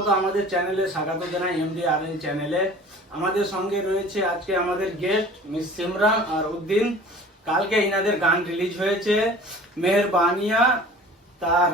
প্রথমত আমাদের চ্যানেলে স্বাগত জানাই MDRL চ্যানেলে। আমাদের সঙ্গে রয়েছে আজকে আমাদের গেস্ট মিস সিমরান আর উদ্দিন। কালকে ইনাদের গান রিলিজ হয়েছে মেহেরবানিয়া, তার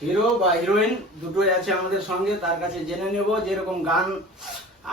হিরো বা হিরোইন দুটোই আছে আমাদের সঙ্গে। তার কাছে জেনে নেব যেরকম গান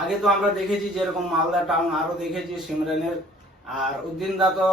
আগে তো আমরা দেখেছি, যেরকম মালদা টাউন আরো দেখেছি সিমরানের, আর উদ্দিন দা তো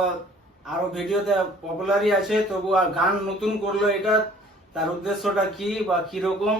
আরো ভিডিওতে পপুলারই আছে, তবু আর গান নতুন করলো, এটা তার উদ্দেশ্যটা কি বা কিরকম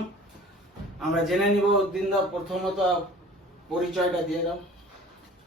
আমরা জেনে নিব। উদ্দিন দা প্রথমত পরিচয়টা দিয়ে দাও।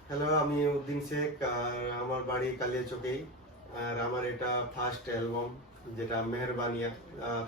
হ্যালো, আমি উদ্দিন শেখ, আর আমার বাড়ি কালিয়াচকেই। আর আমার এটা ফার্স্ট অ্যালবাম, যেটা মেহেরবানিয়া।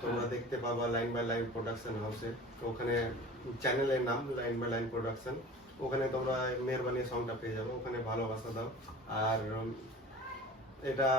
তোমরা দেখতে পাবা লাইন বাই লাইন প্রোডাকশন হাউসে। ওখানে চ্যানেলের নাম লাইন বাই লাইন প্রোডাকশন। ওখানে তোমরা মেহেরবানিয়া সংটা পেয়ে যাবো। ওখানে ভালোবাসা দাও। আর এটা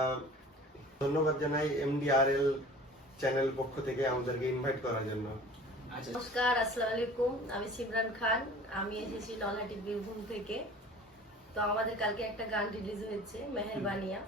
ধন্যবাদ জানাই MDRL চ্যানেল পক্ষ থেকে আমাদেরকে ইনভাইট করার জন্য। আচ্ছা, নমস্কার, আসসালামু আলাইকুম। আমি সিমরান খান, আমি এসেছি নলহাটি বীরভূম থেকে। তো আমাদের কালকে একটা গান রিলিজ হয়েছে মেহেরবানিয়া।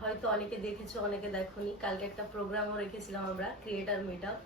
হয়তো অনেকে দেখেছো, অনেকে দেখোনি। কালকে একটা প্রোগ্রামও রেখেছিলাম আমরা, ক্রিয়েটার মিটআপ।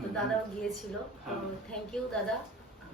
তো দাদাও গিয়েছিল। তো থ্যাংক ইউ দাদা,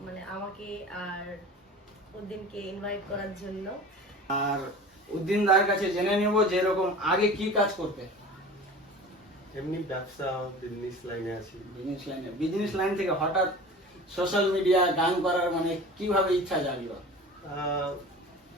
মানে আমাকে আর উদ্দিনকে ইনভাইট করার জন্য। আর উদ্দিন দার কাছে জেনে নেব যেরকম আগে কি কাজ করতে। এমনি ব্যবসা বিজনেস লাইনে আছি। বিজনেস লাইন থেকে হঠাৎ সোশ্যাল মিডিয়া গান করার মানে কিভাবে ইচ্ছা জাগলো?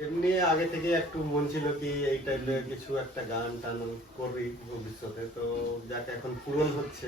এমনি আগে থেকে একটু মন ছিল কি এই টাইপের কিছু একটা গান টান করি ভবিষ্যতে। তো যাকে এখন পূরণ হচ্ছে।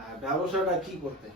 আর ব্যবসাটা কি করতে?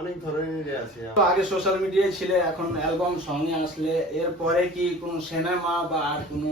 অনেক ধরনের আছে। তো আগে সোশ্যাল মিডিয়ায় ছিল, এখন অ্যালবাম সঙ্গে আসলে এরপরে কি কোনো সিনেমা বা আর কোনো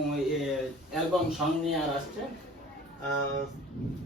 অ্যালবাম সং নিয়ে আর আসছে?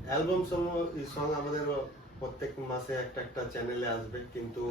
অ্যালবাম সং আমাদের প্রত্যেক মাসে একটা একটা চ্যানেলে আসবে, কিন্তু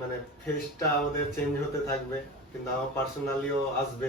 মানে ফেসটা আমাদের চেঞ্জ হতে থাকবে, কিন্তু আমার পার্সোনালিও আসবে।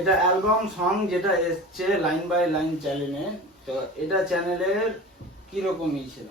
এটা অ্যালবাম সং যেটা এসছে লাইন বাই লাইন চ্যানেলে, তো এটা চ্যানেলের কি রকমই ছিল?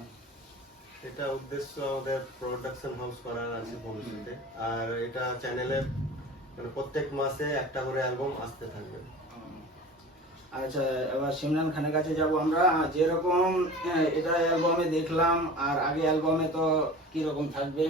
এটা উদ্দেশ্য আমাদের প্রোডাকশন হাউস করার আছে ভবিষ্যতে। আর এটা চ্যানেলে মানে প্রত্যেক মাসে একটা করে অ্যালবাম আসতে থাকবে। আচ্ছা, এবার সিমরান খানের কাছে যাব আমরা। যেরকম এটা অ্যালবামে দেখলাম, আর আগে অ্যালবামে তো কি রকম থাকবে?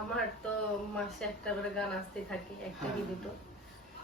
আমার তো মাসে একটা করে গান আসতেই থাকে, একটা কি দুটো।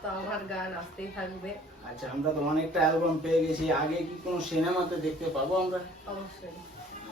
তো আমার গান আসতেই থাকবে। আচ্ছা, আমরা তো অনেকটা অ্যালবাম পেয়ে গেছি, আগে কি কোনো সিনেমাতে দেখতে পাবো আমরা? অবশ্যই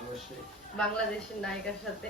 অবশ্যই। বাংলাদেশের নায়িকার সাথে।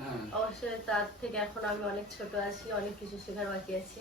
হ্যাঁ, অবশ্যই তার থেকে এখন আমি অনেক ছোট আছি, অনেক কিছু শেখার বাকি আছে।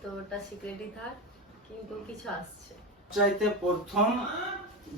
তো ওটা সিক্রেটই থাক, কিন্তু কিছু আসছে। চাইতে প্রথম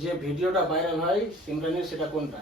যে ভিডিওটা ভাইরাল হয় সিমরানের, সেটা কোনটা?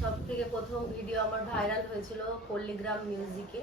সব থেকে প্রথম ভিডিও আমার ভাইরাল হয়েছিল পল্লীগ্রাম মিউজিকে।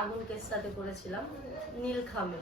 আগুনকের সাথে করেছিলাম নীলখামে।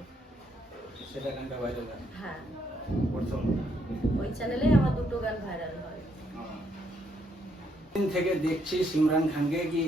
সেটা গানটা ভাইরাল হয় হ্যাঁ, প্রথম। ওই চ্যানেলে আমার দুটো গান ভাইরাল হয়। দিন থেকে দেখছি সিমরান খানকে, কি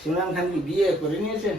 সিমরান খান কি বিয়ে করে নিয়েছেন?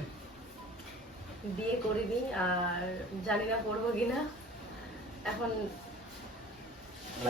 বিয়ে করিনি, আর জানি না করবো কিনা। এখন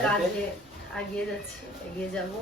কাজে এগিয়ে যাচ্ছি, এগিয়ে যাব।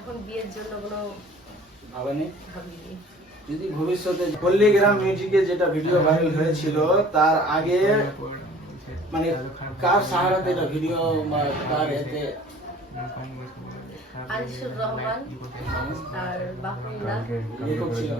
এখন বিয়ের জন্য কোনো ভাবেনি? ভাবিনি। যদি ভবিষ্যতে পল্লীগ্রাম মিউজিকে যেটা ভিডিও ভাইরাল হয়েছিল, তার আগে মানে কার সাহারাতে এটা ভিডিও বা কার এতে? আনিসুর রহমান আর বাকুন্দা লেখক ছিল।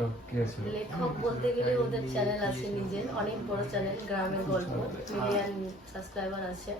লেখক বলতে গেলে ওদের চ্যানেল আছে নিজের, অনেক বড় চ্যানেল, গ্রামের গল্প, মিলিয়ন সাবস্ক্রাইবার আছে।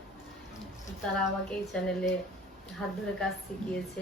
তারা আমাকে এই চ্যানেলে হাত ধরে কাজ শিখিয়েছে।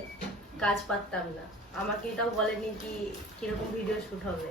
কাজ পারতাম না, আমাকে এটাও বলেনি কি কিরকম ভিডিও শুট হবে।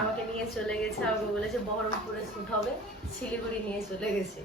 আমাকে নিয়ে চলে গেছে, আমাকে বলেছে বহরমপুরে শুট হবে, শিলিগুড়ি নিয়ে চলে গেছে।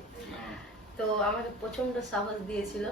তো আমাকে প্রচন্ড সাহস দিয়েছিল।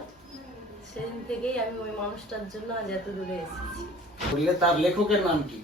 সেদিন থেকেই আমি ওই মানুষটার জন্য আজ এত দূরে এসেছি। বললে তার লেখকের নাম কি?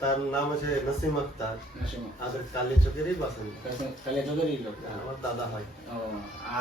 তার নাম আছে নসিম আক্তার। নাসিমা। আমাদের কালিয়াচকেরই বাসিন্দা। কালিয়া চৌধুরীর লোক। আমার দাদা হয়।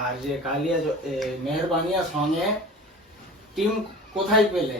আর যে কালিয়া মেহেরবানিয়া সঙ্গে টিম কোথায় পেলে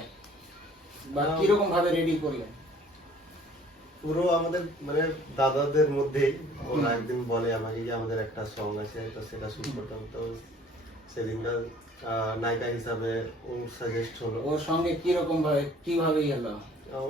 বা কিরকম ভাবে রেডি করলে? পুরো আমাদের মানে দাদাদের মধ্যেই ওরা একদিন বলে আমাকে যে আমাদের একটা সং আছে, তো সেটা শুট করতাম। তো সেদিনকার নায়িকা হিসাবে ও সাজেস্ট হলো। ওর সঙ্গে কিরকম ভাবে কিভাবে এলো?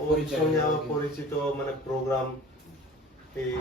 ওর সঙ্গে আমার পরিচিত মানে প্রোগ্রাম এই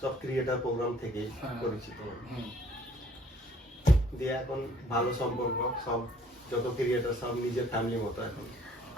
সব ক্রিয়েটার প্রোগ্রাম থেকেই হ্যাঁ। পরিচিত। হুম। দিয়ে এখন ভালো সম্পর্ক, সব যত ক্রিয়েটার সব নিজের ফ্যামিলি মতো এখন।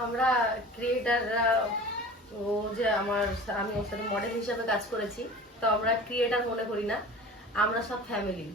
আমরা ক্রিয়েটাররা, ও যে আমি ওর সাথে মডেল হিসাবে কাজ করেছি, তো আমরা ক্রিয়েটার মনে করি না, আমরা সব ফ্যামিলি।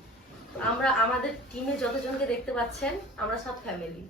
আমরা আমাদের টিমে যতজনকে দেখতে পাচ্ছেন আমরা সব ফ্যামিলি।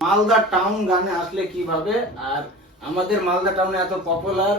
মালদা টাউন গানে আসলে কিভাবে, আর আমাদের মালদা টাউনে এত পপুলার?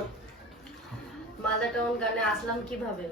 মালদা টাউন গানে আসলাম কিভাবে?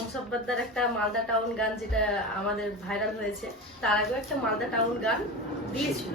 মোসাব্বতদার একটা মালদা টাউন গান যেটা আমাদের ভাইরাল হয়েছে, তার আগেও একটা মালদা টাউন গান দিয়েছিল,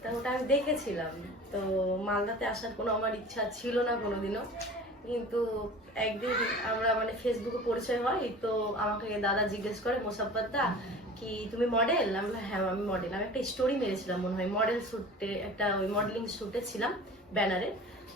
তা ওটা আমি দেখেছিলাম। তো মালদাতে আসার কোনো আমার ইচ্ছা ছিল না কোনোদিনও, কিন্তু একদিন আমরা মানে ফেসবুকে পরিচয় হয়, তো আমাকে দাদা জিজ্ঞেস করে, মোসাব্বতদা কি তুমি মডেল? আমি বললাম হ্যাঁ আমি মডেল। আমি একটা স্টোরি মেরেছিলাম মনে হয়, মডেল শ্যুটে, একটা ওই মডেলিং শ্যুটে ছিলাম ব্যানারে।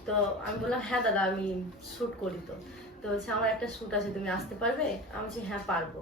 তো আমি বললাম হ্যাঁ দাদা আমি শ্যুট করি। তো বলছে আমার একটা শ্যুট আছে, তুমি আসতে পারবে? আমি বলছি হ্যাঁ পারবো।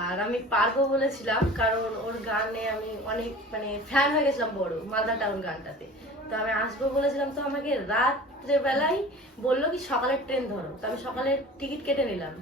আর আমি পারবো বলেছিলাম কারণ ওর গানে আমি অনেক মানে ফ্যান হয়ে গেছিলাম বড়, মালদা টাউন গানটাতে। তো আমি আসবো বলেছিলাম, তো আমাকে রাত্রে বেলায় বললো কি সকালের ট্রেন ধরো, তো আমি সকালের টিকিট কেটে নিলাম।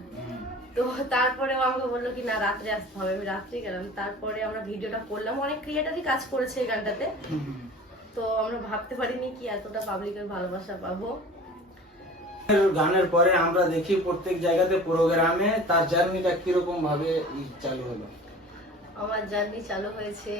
তো তারপরে ও আমাকে বললো কি না রাত্রে আসতে হবে, আমি রাত্রে গেলাম। তারপরে আমরা ভিডিওটা করলাম, অনেক ক্রিয়েটারই কাজ করেছে এই গানটাতে। তো আমরা ভাবতে পারিনি কি এতটা পাবলিকের ভালোবাসা পাবো। গানের পরে আমরা দেখি প্রত্যেক জায়গাতে প্রোগ্রামে, তার জার্নিটা কিরকম ভাবে চালু হলো? আমার জার্নি চালু হয়েছে,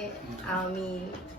আমি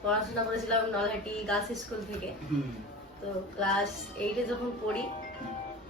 পড়াশোনা করেছিলাম নলহাটি গার্লস স্কুল থেকে। তো ক্লাস 8-এ যখন পড়ি,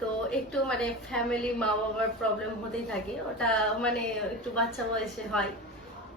তো একটু মানে ফ্যামিলি মা বাবার প্রবলেম হতেই থাকে, ওটা মানে একটু বাচ্চা বয়সে হয়।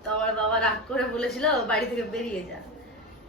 তো আমার বাবা রাগ করে বলেছিল বাড়ি থেকে বেরিয়ে যা।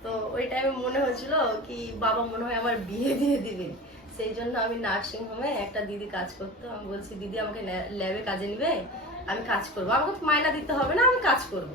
তো ওই টাইমে মনে হয়েছিল কি বাবা মনে হয় আমার বিয়ে দিয়ে দিবে। সেই জন্য আমি নার্সিং হোমে, একটা দিদি কাজ করতো, আমি বলছি দিদি আমাকে ল্যাবে কাজে নিবে, আমি কাজ করবো, আমাকে মাইনা দিতে হবে না, আমি কাজ করব।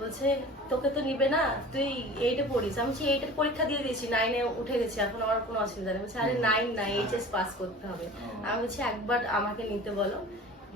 বলছে তোকে তো নিবে না, তুই 8-এ পড়িস। আমি 8-এর পরীক্ষা দিয়ে দিয়েছি, 9-এ উঠে গেছি, এখন আমার কোনো অসুবিধা নেই। বলছে আরে 9 না, এইচএস পাস করতে হবে। আমি বলছি একবার আমাকে নিতে বলো।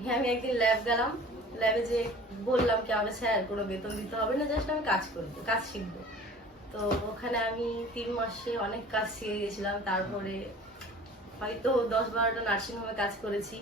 হ্যাঁ আমি একদিন ল্যাব গেলাম, ল্যাবে যে বললাম কি আমাকে স্যার কোনো বেতন দিতে হবে না, জাস্ট আমি কাজ করবো, কাজ শিখবো। তো ওখানে আমি 3 মাসে অনেক কাজ শিখে গেছিলাম। তারপরে হয়তো 10-12টা নার্সিং হোমে কাজ করেছি,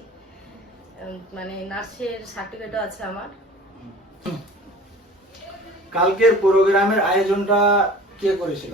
মানে নার্সের সার্টিফিকেটও আছে আমার। কালকের প্রোগ্রামের আয়োজনটা কে করেছিল?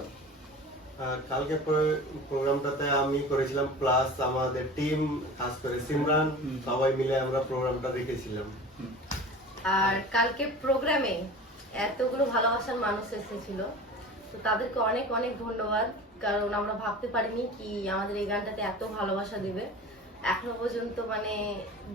কালকে প্রোগ্রামটাতে আমি করেছিলাম, প্লাস আমাদের টিম কাজ করে সিমরান, সবাই মিলে আমরা প্রোগ্রামটা রেখেছিলাম। আর কালকে প্রোগ্রামে এতগুলো ভালোবাসার মানুষ এসেছিল, তো তাদেরকে অনেক অনেক ধন্যবাদ, কারণ আমরা ভাবতে পারিনি কি আমাদের এই গানটাতে এত ভালোবাসা দিবে। এখনো পর্যন্ত মানে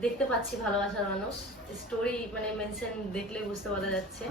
দেখতে পাচ্ছি ভালোবাসার মানুষ, স্টোরি মানে মেনশন দেখলে বুঝতে পারা যাচ্ছে।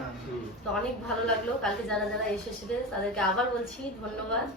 তো অনেক ভালো লাগলো। কালকে যারা যারা এসেছিল তাদেরকে আবার বলছি ধন্যবাদ।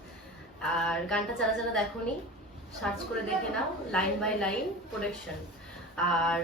আর গানটা যারা যারা দেখোনি সার্চ করে দেখে নাও, লাইন বাই লাইন প্রোডাকশন। আর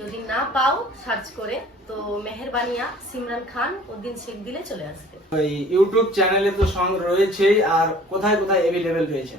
যদি না পাও সার্চ করে, তো মেহেরবানিয়া সিমরান খান উদ্দিন শেখ দিলে চলে আসবে। ওই ইউটিউব চ্যানেলে তো সং রয়েছেই, আর কোথায় কোথায় अवेलेबल রয়েছে?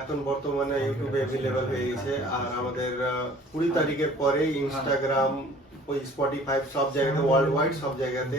এখন বর্তমানে ইউটিউবে अवेलेबल হয়ে গেছে, আর আমাদের 20 তারিখের পরে ইনস্টাগ্রাম, ওই স্পটিফাই সব জায়গাতে, ওয়ার্ল্ড ওয়াইড সব জায়গাতে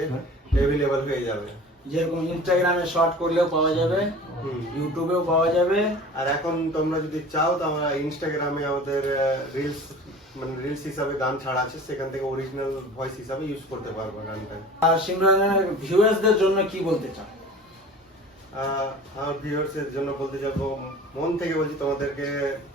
अवेलेबल হয়ে যাবে। যেরকম ইনস্টাগ্রামে শর্ট করলেও পাওয়া যাবে, ইউটিউবেও পাওয়া যাবে। আর এখন তোমরা যদি চাও তো আমরা ইনস্টাগ্রামে আমাদের রিলস মানে রিলস হিসাবে গান ছাড়া আছে, সেখান থেকে অরিজিনাল ভয়েস হিসাবে ইউজ করতে পারবো গানটা। আর সিমরানের ভিউয়ার্সদের জন্য কি বলতে চাও? আমার ভিউয়ার্সের জন্য বলতে যাবো, মন থেকে বলছি তোমাদেরকে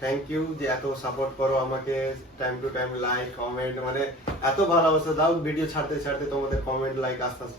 থ্যাংক ইউ যে এত সাপোর্ট করো আমাকে, time to time like comment, মানে এত ভালোবাসা দাও। ভিডিও ছাড়তে ছাড়তে তোমাদের কমেন্ট লাইক আস্তে আস্তে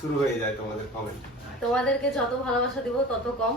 শুরু হয়ে যায় তোমাদের কমেন্ট। তোমাদেরকে যত ভালোবাসা দিব তত কম,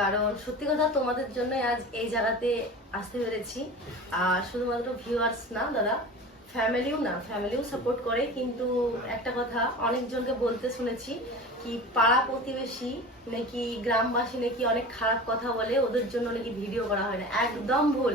কারণ সত্যি কথা তোমাদের জন্য আজ এই জায়গাতে আসতে পেরেছি। আর শুধুমাত্র ভিউয়ার্স না দাদা, ফ্যামিলিও সাপোর্ট করে। কিন্তু একটা কথা অনেকজনকে বলতে শুনেছি কি পাড়া প্রতিবেশী নাকি গ্রামবাসী নাকি অনেক খারাপ কথা বলে, ওদের জন্য নাকি ভিডিও করা হয় না। একদম ভুল।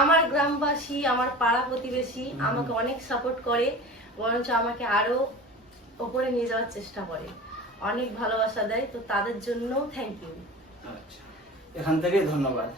আমার গ্রামবাসী, আমার পাড়া প্রতিবেশী আমাকে অনেক সাপোর্ট করে, বরঞ্চ আমাকে আরো ওপরে নিয়ে যাওয়ার চেষ্টা করে, অনেক ভালোবাসা দেয়। তো তাদের জন্য থ্যাংক ইউ। আচ্ছা, এখান থেকে ধন্যবাদ।